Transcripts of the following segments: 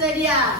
bersedia?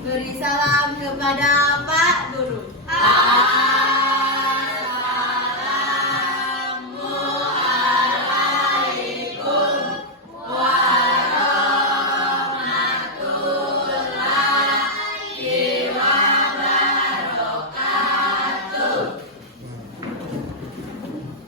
Beri salam kepada Pak Guru. Assalamualaikum warahmatullahi wabarakatuh.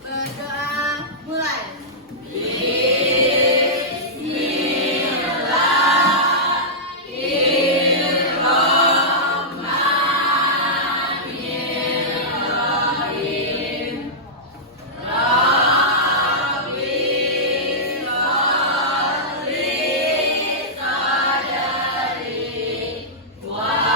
Berdoa mulai.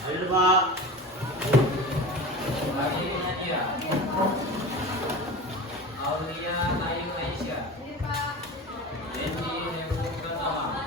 Hadir Pak. Hadir Nadia. Aulia Ayu Aisyah. Dendi Hewu Pratama.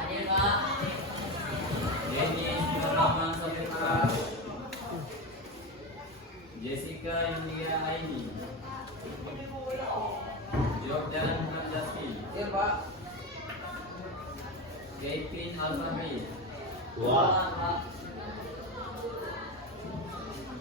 Dendi Rahman Safira. Jessica Indira Aini. Jordan Hamzati. Kevin Al-Fahri. Wah.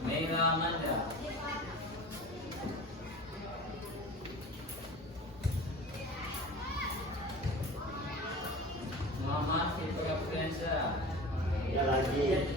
Mega Amanda. Muhammad Fitra Friensa. Ya lagi.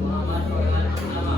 Muhammad Farhan Purnama.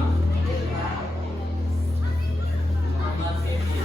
Muhammad Febi.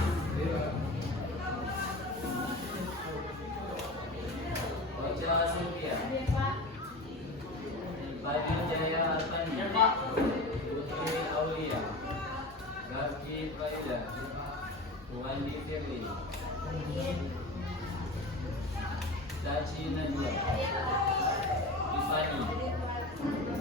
Ocha Sylvia. Fadil Jaya Alfandi. Putri Aulia. Gafki Faida. Wandi Firly. Tachi Najwa. Ifani.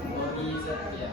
Boni Satya.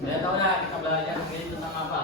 Saya tahu dah kita belajar hari ini tentang apa?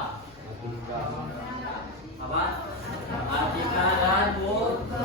Apa? Atika dan Bukan.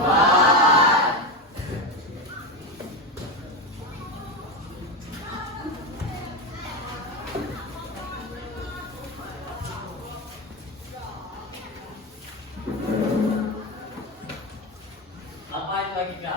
Apa itu Atika?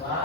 Apa?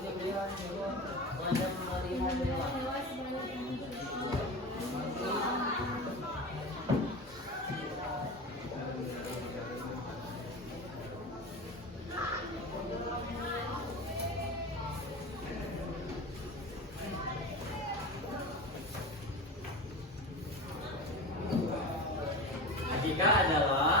Atika adalah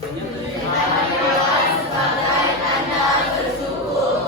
penyembelihan hewan sebagai tanda bersyukur.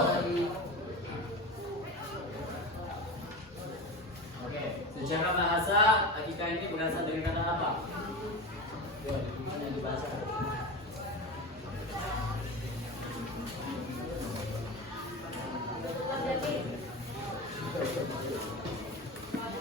Oke, secara bahasa akikah ini berasal dari kata apa? Mana di bahasa?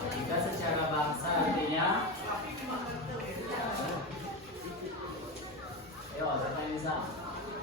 Akikah secara bahasa artinya Yo, siapa yang bisa?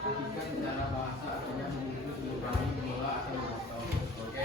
Ketika secara bahasa artinya membungkus, mengurangi, mengolah atau memotong. Oke.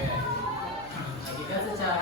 Jika secara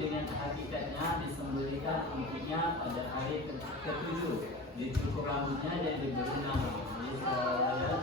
dengan hakikatnya disembelihkan empuknya pada hari ke-7, dicukur rambutnya dan diberi nama. Jadi saya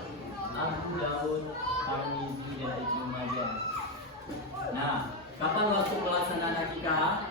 Abu Daud, Tirmidzi dan Ibnu Majah. Nah, kapan waktu pelaksanaan akikah?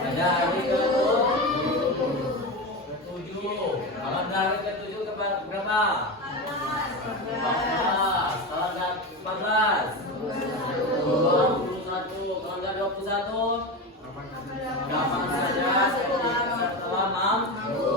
Pada hari ke-7. Kalau hari ke-7 berapa? 14. Kalau enggak 14? 21. Kalau enggak 21? Kapan saja setelah mampu.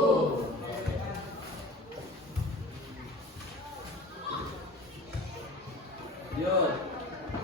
Yuk,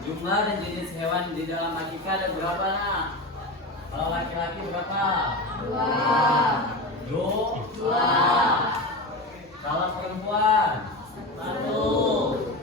jumlah dan jenis hewan di dalam akikah ada berapa nak? Kalau laki-laki berapa? 2. Kalau perempuan 1.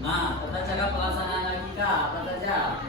Nah, tata cara pelaksanaan akikah apa saja?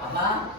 Apa?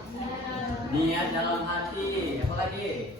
Niat dalam hati. Apa lagi?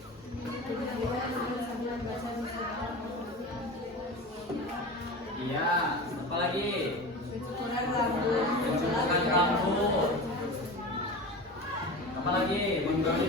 Iya. Apa lagi? Mencukurkan rambut. Apa lagi? Memberi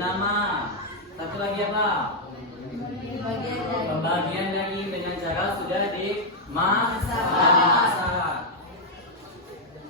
nama. Satu lagi apa? Pembagian daging dengan cara sudah dimasak.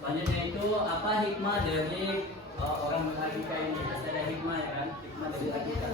Selanjutnya itu apa hikmah dari orang berakikah ini? Ada hikmah ya kan? Hikmah dari akikah.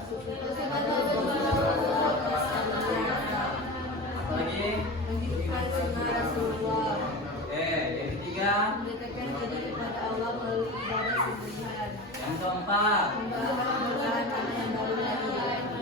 Apa lagi? Yang ketiga. Yang keempat.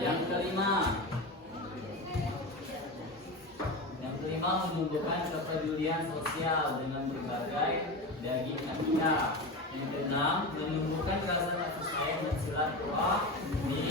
Yang kelima. Menumbuhkan kepedulian sosial dengan berbagai daging akikah. Yang keenam, menumbuhkan rasa kasih sayang dan silaturahmi.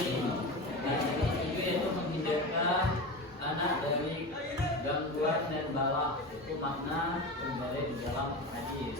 Dan yang ketujuh yaitu menghindarkan anak dari gangguan dan bala. Itu makna terbaik di dalam hadis.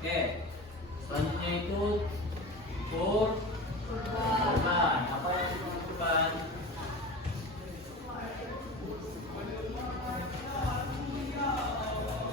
Oke, selanjutnya itu kurban. Apa yang kurban?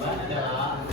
Adalah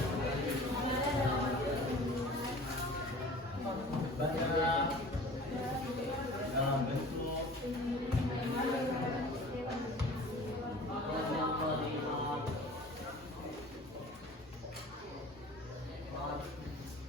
dalam bentuk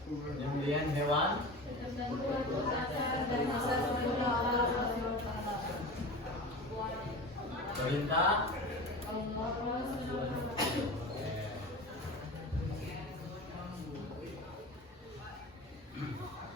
penyembelihan hewan perintah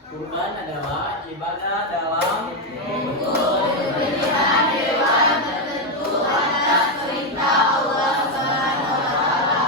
kurban adalah ibadah dalam menyembelih hewan tertentu atas perintah Allah Subhanahu wa Ta'ala.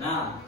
Nah,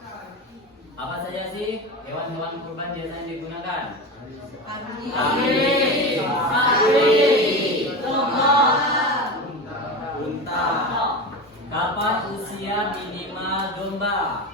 apa saja sih hewan-hewan kurban biasanya digunakan? Kambing, unta. Kapan usia minimal domba?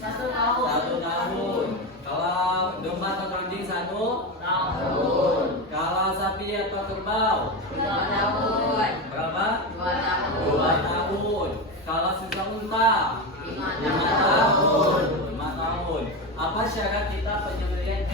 1 tahun. 1 tahun. Kalau domba atau kambing 1 tahun. Kalau sapi atau kerbau 2 tahun. berapa? 2 tahun. 2 tahun. Kalau susu unta 5 5 tahun. 5 tahun. Apa syarat kita penyembelihan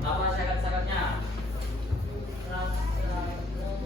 apa syarat-syaratnya?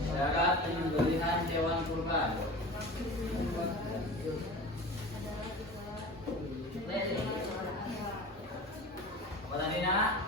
Syarat penyembelihan hewan kurban. Apa tadi nak?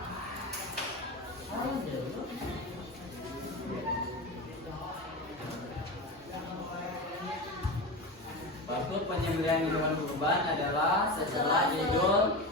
Waktu penyembelihan hewan kurban adalah setelah Idul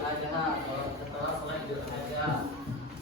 Adha atau setelah sholat Idul Adha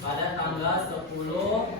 pada tanggal 10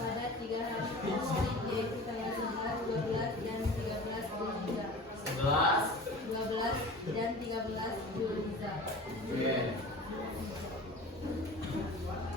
pada 3 hari Hijri, yaitu tanggal 11, 12 dan 13 Zulhijjah. 12 dan 13 Zulhijjah.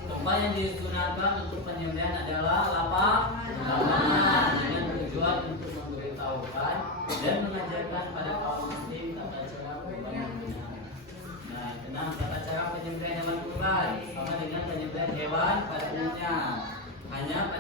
Tempat yang digunakan untuk penyembelihan adalah lapangan dengan tujuan untuk memberitahukan dan mengajarkan pada kaum muslim tata cara kurban yang benar. Nah, tata cara penyembelihan hewan kurban sama dengan penyembelihan hewan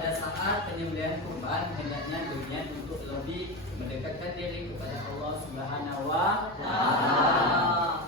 pada saat penyembelihan kurban hendaknya berniat untuk lebih mendekatkan diri kepada Allah Subhanahu wa taala.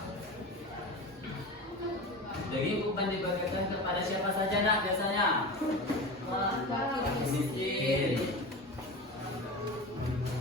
Daging kurban dibagikan kepada siapa saja nak biasanya? Miskin.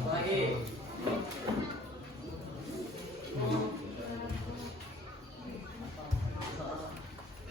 Apa lagi?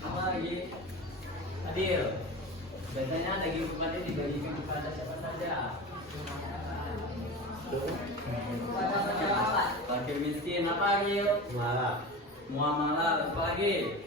Apa lagi? Adil. Biasanya daging kurban ini dibagikan kepada siapa saja? Fakir miskin. Apa lagi? Malah. Muamalah. Apa lagi?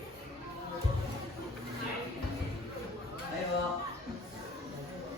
Ayo.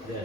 Ya.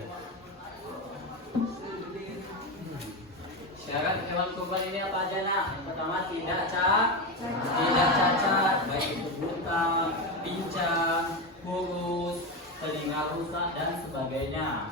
Syarat hewan kurban ini apa aja nak? Yang pertama tidak cacat, baik itu buta, pincang, kurus, telinga rusak dan sebagainya.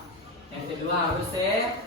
Yang kedua harus sehat.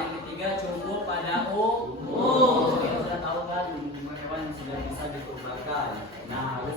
Yang ketiga cukup pada umur. Kita sudah tahu kan hewan yang sudah bisa dikurbankan. Nah harus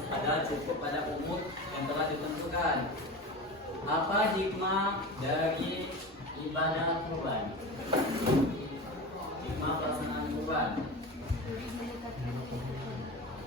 cukup pada umur yang telah ditentukan. Apa hikmah dari ibadah kurban? Hikmah pelaksanaan kurban.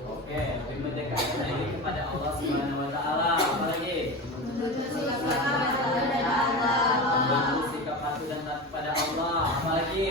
Oke, lebih mendekatkan diri kepada Allah Subhanahu wa taala. Apa lagi? Membantu sikap patuh dan taat kepada Allah. Apa lagi?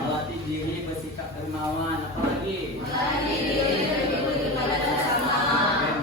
Melatih diri bersikap dermawan. Apa lagi?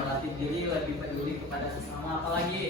Melatih diri lebih peduli kepada sesama. Apa lagi?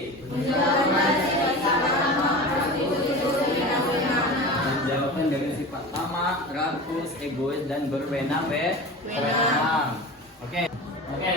Menjauhkan dari sifat tamak, rakus, egois dan berwenang-wenang. Oke,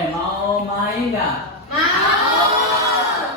mau main nggak?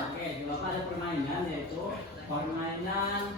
Oke, di Bapak ada permainan yaitu permainan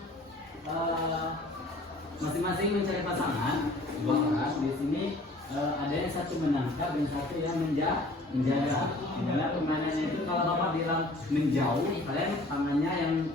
masing-masing mencari pasangan. Dua orang di sini ada yang satu menangkap dan satu yang menjaga. Dimana permainannya itu kalau Bapak bilang menjauh, kalian tangannya yang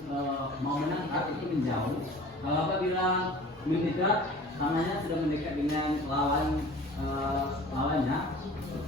mau menangkap itu menjauh. Kalau Bapak bilang mendekat, tangannya sudah mendekat dengan lawannya.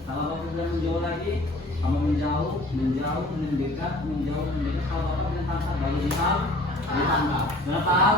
Kalau Bapak bilang menjauh lagi, kamu menjauh, mendekat. Kalau Bapak bilang tangkap, baru ditangkap. Sudah paham?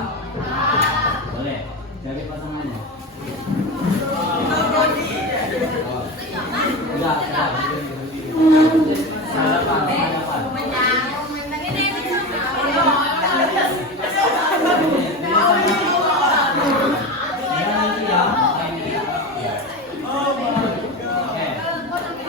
Boleh. Cari pasangannya. Sudah.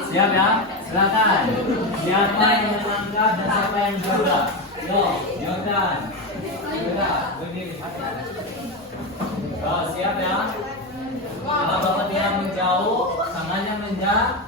Siap ya? Silakan. Siapa yang menangkap dan siapa yang jaga? Yo, Jordan. Jaga, berdiri. Oh, siap ya? Kalau Bapak bilang menjauh, tangannya menjauh.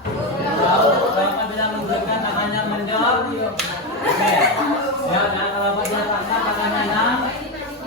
Kalau Bapak bilang mendekat, tangannya menjauh. Oke. Siap ya? Kalau Bapak bilang tangkap, tangannya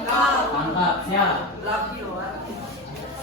tangkap. Siap.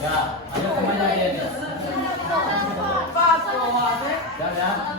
Ya, ayo kemana dia? Siap ya?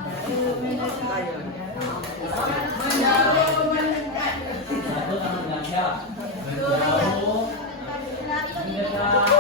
Satu tangan ganda. Menjauh. Mendekat.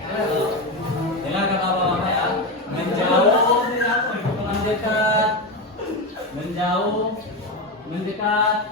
Menjauh. Dengar kata Bapak ya. Menjauh. Mendekat. Menjauh. Mendekat.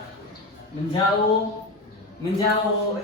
Menjauh. Menjauh.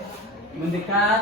Mendekat.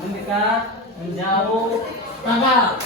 Mendekat. Menjauh. Tangkap.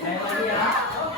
Saya lagi ya.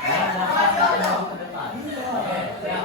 Dan dapat menjauh ke depan. Oke, siap.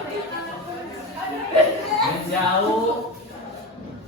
Menjauh.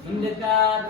Mendekat.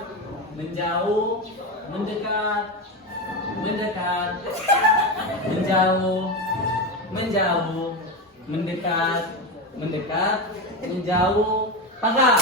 Menjauh. Mendekat. Mendekat. Menjauh. Menjauh. Mendekat. Mendekat. Menjauh. Tangkap.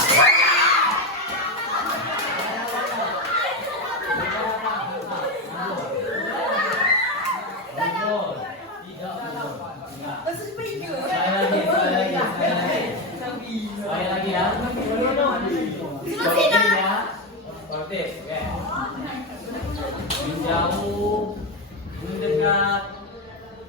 Saya lagi ya. Oke. Menjauh, mendekat,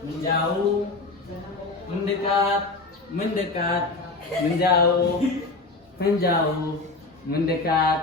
menjauh, mendekat, mendekat, menjauh, menjauh, mendekat,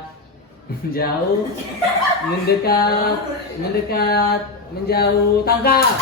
menjauh, mendekat, mendekat, menjauh, tangkap.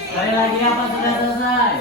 Sekali lagi apa sudah selesai?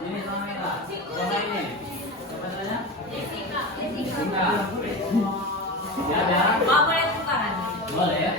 Ini sama merah, sama ini. Siapa namanya? Jessica. Ya, ya. Boleh ya?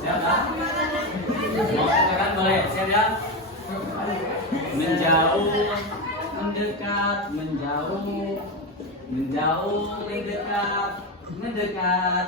Siap ya? Mau tukaran boleh, siap ya? Menjauh, mendekat, menjauh, menjauh, mendekat, mendekat,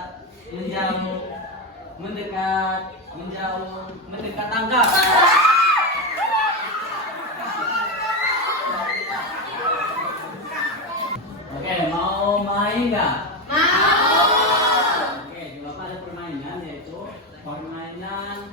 menjauh, mendekat, menjauh, mendekat, tangkap. Oke, mau main nggak? Oke, di Bapak ada permainan, yaitu permainan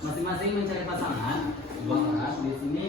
masing-masing mencari pasangan. Dua orang di sini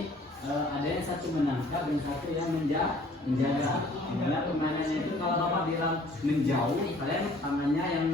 ada yang satu menangkap dan satu yang menjaga. Dimana permainannya itu kalau Bapak bilang menjauh, kalian tangannya yang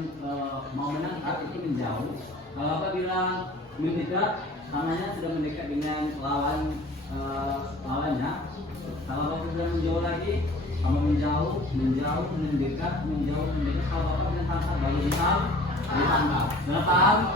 mau menangkap itu menjauh. Kalau Bapak bilang mendekat, tangannya sudah mendekat dengan lawannya. Kalau Bapak bilang menjauh lagi, kamu menjauh, menjauh, mendekat, menjauh, mendekat. Kalau Bapak bilang tangkap, baru ditangkap. Sudah paham?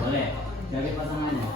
Boleh. Cari pasangannya.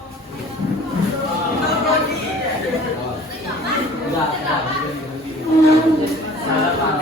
Udah. Sarapan.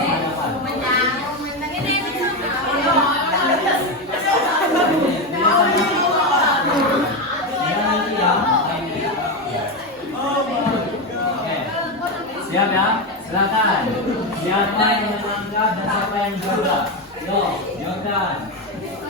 Siap ya? Silakan. Siapa yang menangkap dan siapa yang jaga? Yo, Jordan.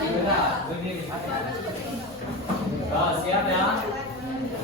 Gerak, berdiri. Oh, siap ya?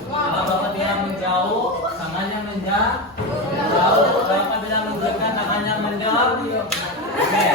Kalau Bapak bilang menjauh, tangannya menjauh. Kalau Bapak bilang mendekat, tangannya menjauh. Oke.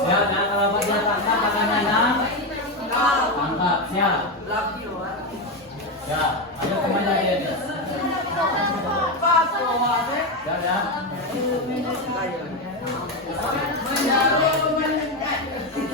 Siap ya? Kalau Bapak bilang tangkap, tangannya tangkap. Siap. Ya, ayo kembali lagi. Siap ya?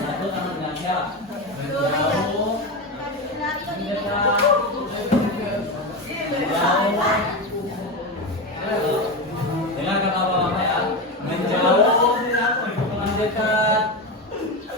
Satu tangan ganda. Menjauh. Mendekat. Menjauh. Dengar kata Bapak ya. Menjauh. Mendekat.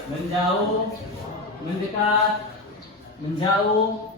Menjauh. Mendekat. Menjauh.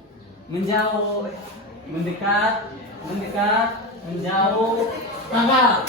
Menjauh. Mendekat. Mendekat. Menjauh. Tangkap.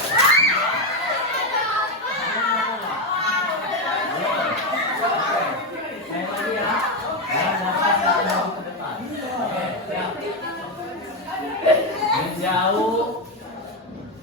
Menjauh,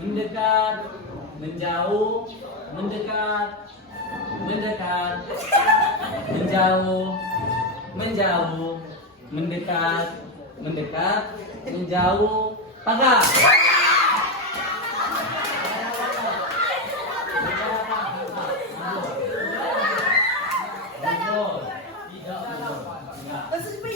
mendekat, menjauh, mendekat, mendekat, menjauh, menjauh, mendekat, mendekat, menjauh, tangkap.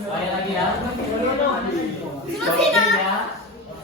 Sekali lagi ya.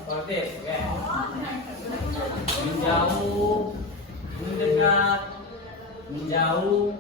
Oke. Menjauh, mendekat, menjauh,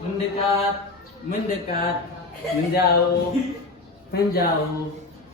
mendekat, mendekat, menjauh, menjauh,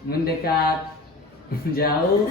mendekat, menjauh,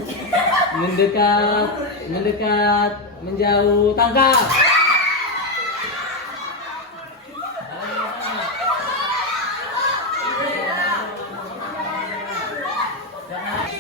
mendekat, mendekat, menjauh, tangkap.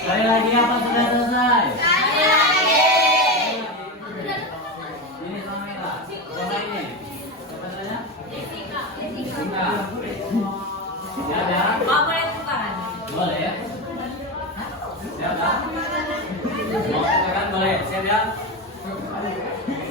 Sekali lagi apa sudah selesai? Ini sama merah, sama ini. Siapa namanya? Jessica. Ya, ya. Boleh ya? Siap ya? Mau tukaran boleh, siap ya?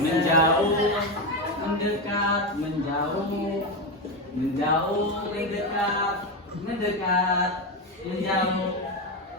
Menjauh, mendekat, menjauh, menjauh, mendekat, mendekat, menjauh,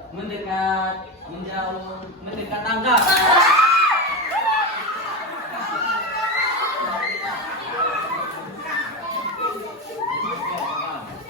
mendekat, menjauh, mendekat, tangkap.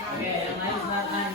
Oke, yang lain silakan.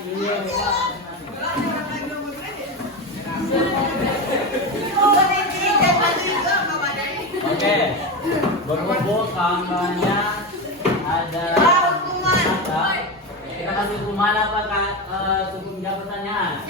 Oke, berkumpul kawan-kawannya ada kita kasih hukuman apa kak? Cukup menjawab pertanyaan.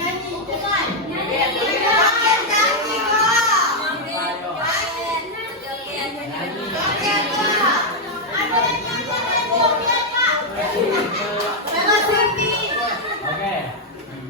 Oke,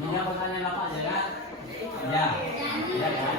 menjawab pertanyaan apa aja kan? Ya, ya kan?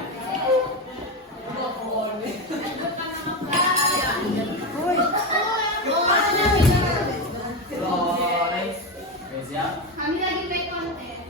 Siap? Kami lagi make konten.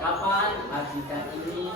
Kapan akikah ini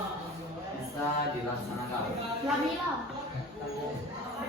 bisa dilaksanakan? Lamila.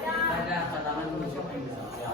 Pada katakan menunjukkan ya.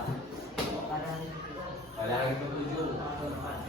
Pada hari ke-7,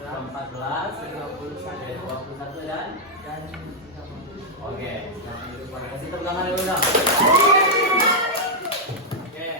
ke-14, ke-20 sampai 21 dan oke, kasih tepuk tangan dulu dong. Oke,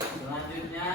selanjutnya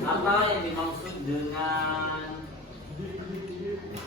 apa yang dimaksud dengan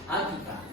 akikah?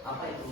Apa itu?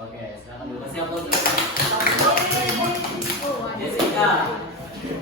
Oke, silakan dulu. Siap dulu. Jessica,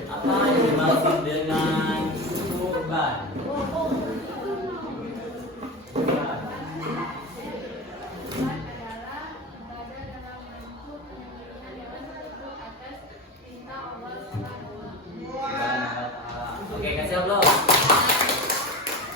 apa yang dimaksud dengan kurban? Oke, kasih belum?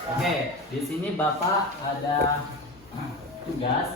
Oke, di sini Bapak ada tugas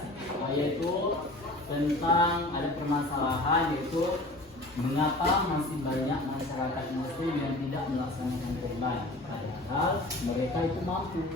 yaitu tentang ada permasalahan yaitu mengapa masih banyak masyarakat muslim yang tidak melaksanakan kurban padahal mereka itu mampu.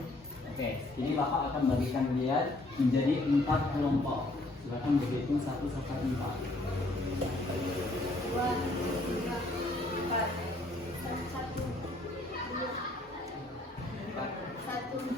Oke, ini Bapak akan bagikan kalian menjadi 4 kelompok. Silakan berhitung 1 sampai 4.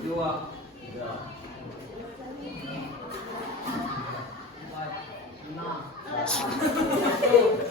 2, 3, 4, 5, 6, 7,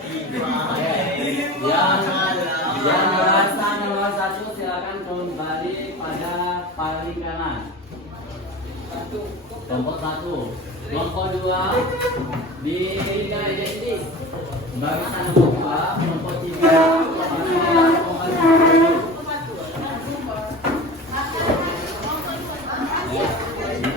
8. Yang merasa nomor 1 silakan kembali pada paling kanan. Kelompok 1, kelompok 2 di identis. Barisan nomor 2, kelompok 3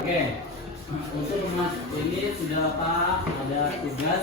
Oke, untuk ini sudah Pak ada tugas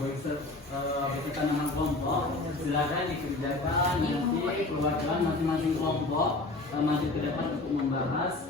berkaitan dengan kelompok. Silakan dikerjakan nanti perwakilan masing-masing kelompok maju ke depan untuk membahas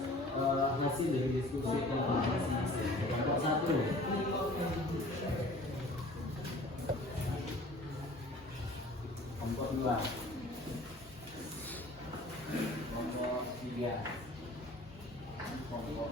hasil dari diskusi kelompok masing-masing. Kelompok 1, kelompok 2, kelompok 3, kelompok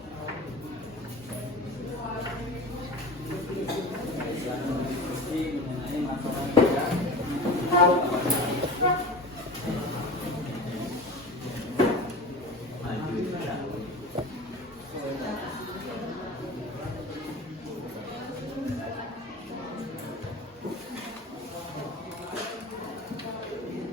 diskusi mengenai masalah pada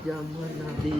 zaman Nabi.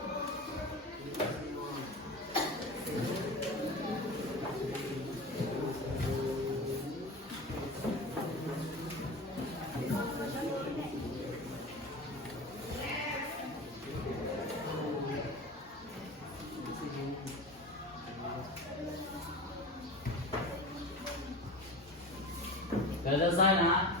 Sudah selesai nak?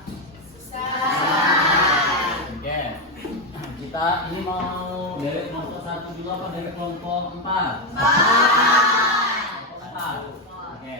Oke. Kita ini mau dari kelompok 1 dulu apa dari kelompok 4? 4. Oke.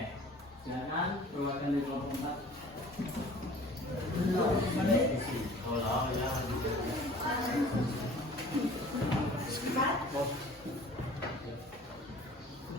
Silakan keluarkan dari kelompok 4.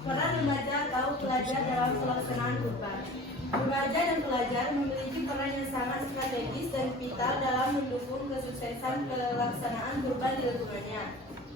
Peran remaja atau pelajar dalam pelaksanaan kurban. Remaja dan pelajar memiliki peran yang sangat strategis dan vital dalam mendukung kesuksesan pelaksanaan kurban di lingkungannya.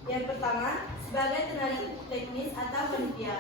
Yang pertama, sebagai tenaga teknis atau panitia,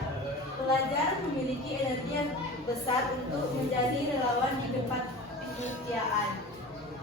pelajar memiliki energi yang besar untuk menjadi relawan di tempat penitiaan,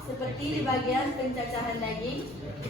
seperti di bagian pencacahan daging,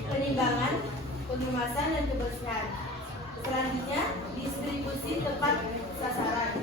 penimbangan, pengemasan, dan kebersihan. Selanjutnya, distribusi tepat sasaran.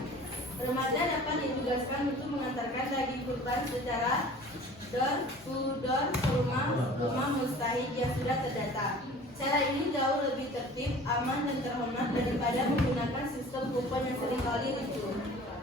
Remaja dapat ditugaskan untuk mengantarkan daging kurban secara door to door ke rumah mustahik yang sudah terdata. Cara ini jauh lebih tertib, aman, dan terhormat daripada menggunakan sistem kupon yang seringkali ricu.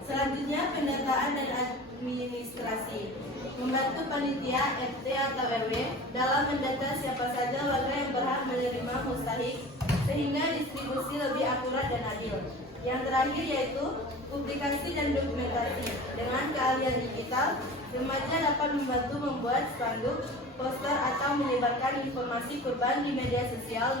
Selanjutnya, pendataan dan administrasi. Membantu panitia RT atau RW dalam mendata siapa saja warga yang berhak menerima mustahik sehingga distribusi lebih akurat dan adil. Yang terakhir yaitu publikasi dan dokumentasi. Dengan keahlian digital, remaja dapat membantu membuat spanduk, poster, atau menyebarkan informasi kurban di media sosial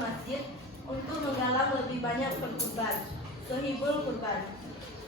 masjid untuk menggalang lebih banyak perkurban. Sohibul kurban.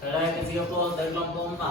Ada yang kecil dari kelompok 4.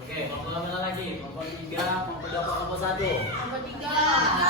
Oke, kelompok mana lagi? Kelompok 3, kelompok 2, kelompok 1. Nomor 3.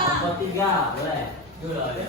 Kelompok 3, boleh. Dulu ya.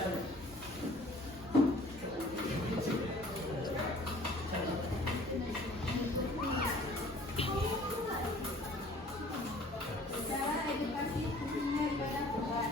Cara edukasi khususnya ibadah kurban.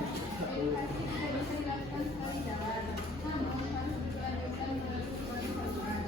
Edukasi tidak bisa dilakukan sekali jalan, namun harus dilanjutkan melalui berbagai program.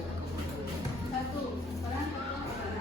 1. Peran tokoh agama.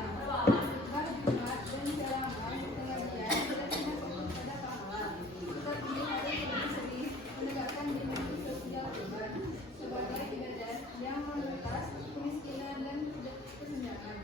Khutbah Jumat dan ceramah pengajian tidak hanya fokus pada pahala, tetapi harus lebih serius menegakkan dimensi sosial kurban sebagai ibadah yang memberantas kemiskinan dan kesenjangan.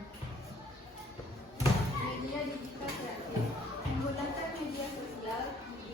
Media digital kreatif. Menggunakan media sosial, IG,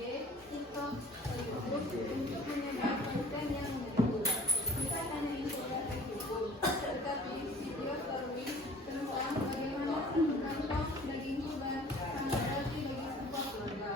TikTok, Facebook untuk menyebar konten yang menghibur. Bukan hanya infografis cukup, tetapi video story tentang bagaimana kantong daging kurban sangat berarti bagi sebuah keluarga.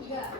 3.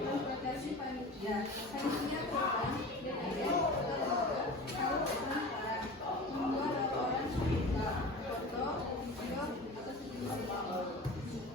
Transportasi panitia. Panitia kurban DPD atau lembaga harus transparan, membuat laporan cerita, foto, video, atau CCTV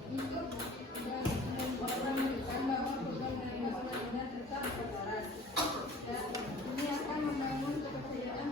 untuk menunjukkan bahwa kurban menerima benar-benar tetap transparan. Dan ini akan membangun kepercayaan.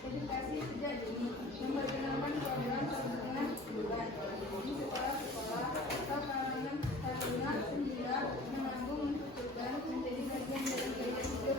Edukasi sejak dini, memperkenalkan program perlindungan kurban di sekolah-sekolah atau kalangan taruna sehingga menabung untuk kurban menjadi bagian dari gaya hidup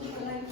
selain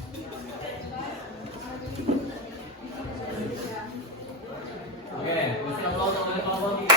Oke, bisa kelompok dari kelompok 3.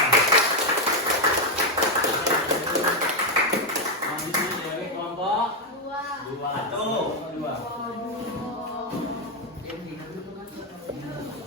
Lanjut dari kelompok 2.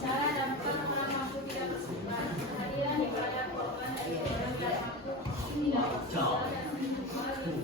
Cara dan peran orang mampu tidak berkurban. Kehadiran ibadah kurban dari orang yang mampu tidak berkurban dan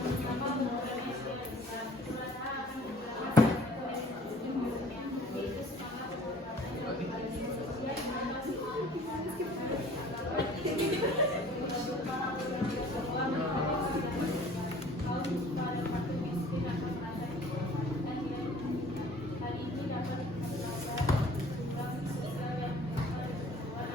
bersama mengurangi kesulitan. Kurban akan menggunakan yaitu semangat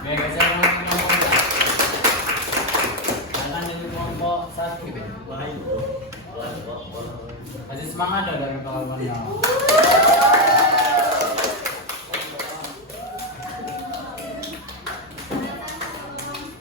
Oke, geser ke kelompok 3. Kanan dari kelompok 1. Baik. Kasih semangat ya dari kawan-kawannya.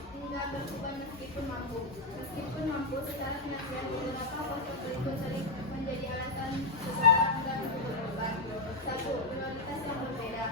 Hingga berkorban meskipun mampu secara finansial beberapa faktor berikut sering menjadi alasan seseorang enggan untuk berkorban. 1. Prioritas yang berbeda.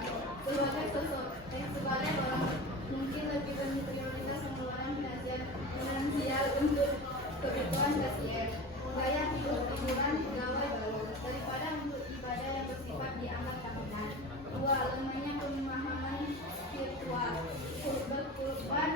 Sebagai orang mungkin lebih berprioritas pengeluaran finansial untuk kebutuhan kasihan, gaya hidup, hiburan, pegawai baru daripada untuk ibadah yang bersifat dianggap tahunan. 2. Lemahnya pemahaman spiritual. Berkorban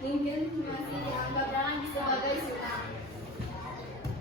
mungkin masih dianggap sebagai sunnah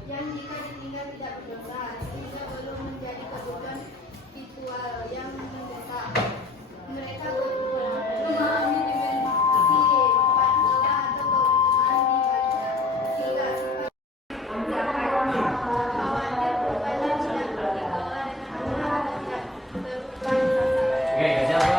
yang jika ditinggal tidak berdosa, sehingga belum menjadi kebutuhan spiritual yang mendesak. Mereka memahami dimensi pahala atau keutamaan ibadah, sehingga sifat khawatir ibadah tidak dikelola dengan benar dan tidak terlupakan sasaran. Oke, siapa?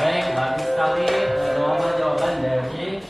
Baik, bagus sekali jawaban dari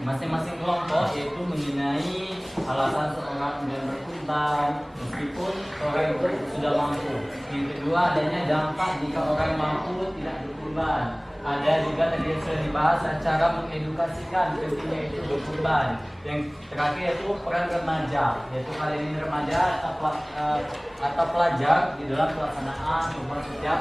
masing-masing kelompok, yaitu mengenai alasan seorang enggan berkorban meskipun orang itu sudah mampu. Yang kedua, adanya dampak jika orang mampu tidak berkorban. Ada juga tadi yang sudah dibahas cara mengedukasikan pentingnya itu berkorban. Yang terakhir yaitu peran remaja, yaitu kali ini remaja atau pelajar di dalam pelaksanaan setiap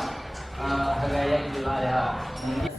hari raya Idul Adha.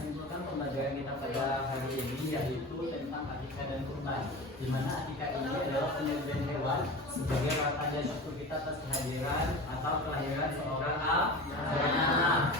Simpulkan pembelajaran kita pada hari ini yaitu tentang akikah dan kurban, di mana akikah ini adalah penyembelihan hewan sebagai tanda syukur kita atas kehadiran atau kelahiran seorang anak.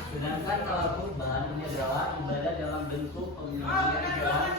Sedangkan kalau kurban ini adalah ibadah dalam bentuk penyembelihan hewan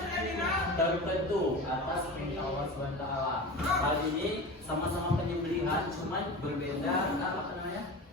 tertentu atas perintah Allah SWT. Hal ini sama-sama penyembelihan, cuma berbeda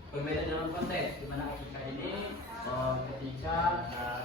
berbeda dalam konteks, di mana akikah ini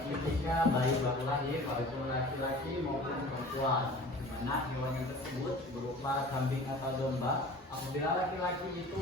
ketika bayi baru lahir, baik itu laki-laki maupun perempuan, di mana hewan yang tersebut berupa kambing atau domba. Apabila laki-laki itu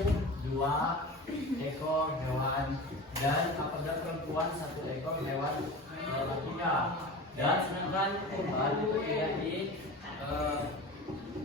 2 ekor hewan dan apabila perempuan 1 ekor hewan akikah. Dan sedangkan kurban itu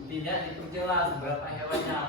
tidak diperjelas berapa hewannya,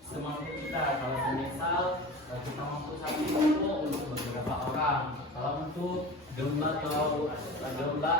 semampu kita. Kalau semisal kita mampu 1 untuk beberapa orang, kalau untuk domba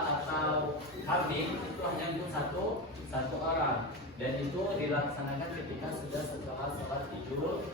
atau kambing itu hanya untuk satu orang, dan itu dilaksanakan ketika sudah setelah sholat Idul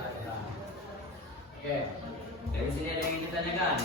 Adha. Oke, dari sini ada yang ingin ditanyakan?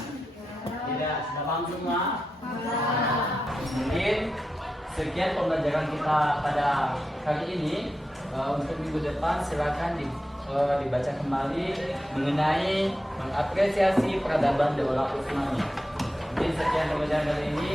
Tidak, sudah paham semua? Mungkin sekian pembelajaran kita pada kali ini. Untuk minggu depan silakan dibaca kembali mengenai mengapresiasi peradaban Daulah Utsmani. Mungkin sekian pembelajaran kali ini.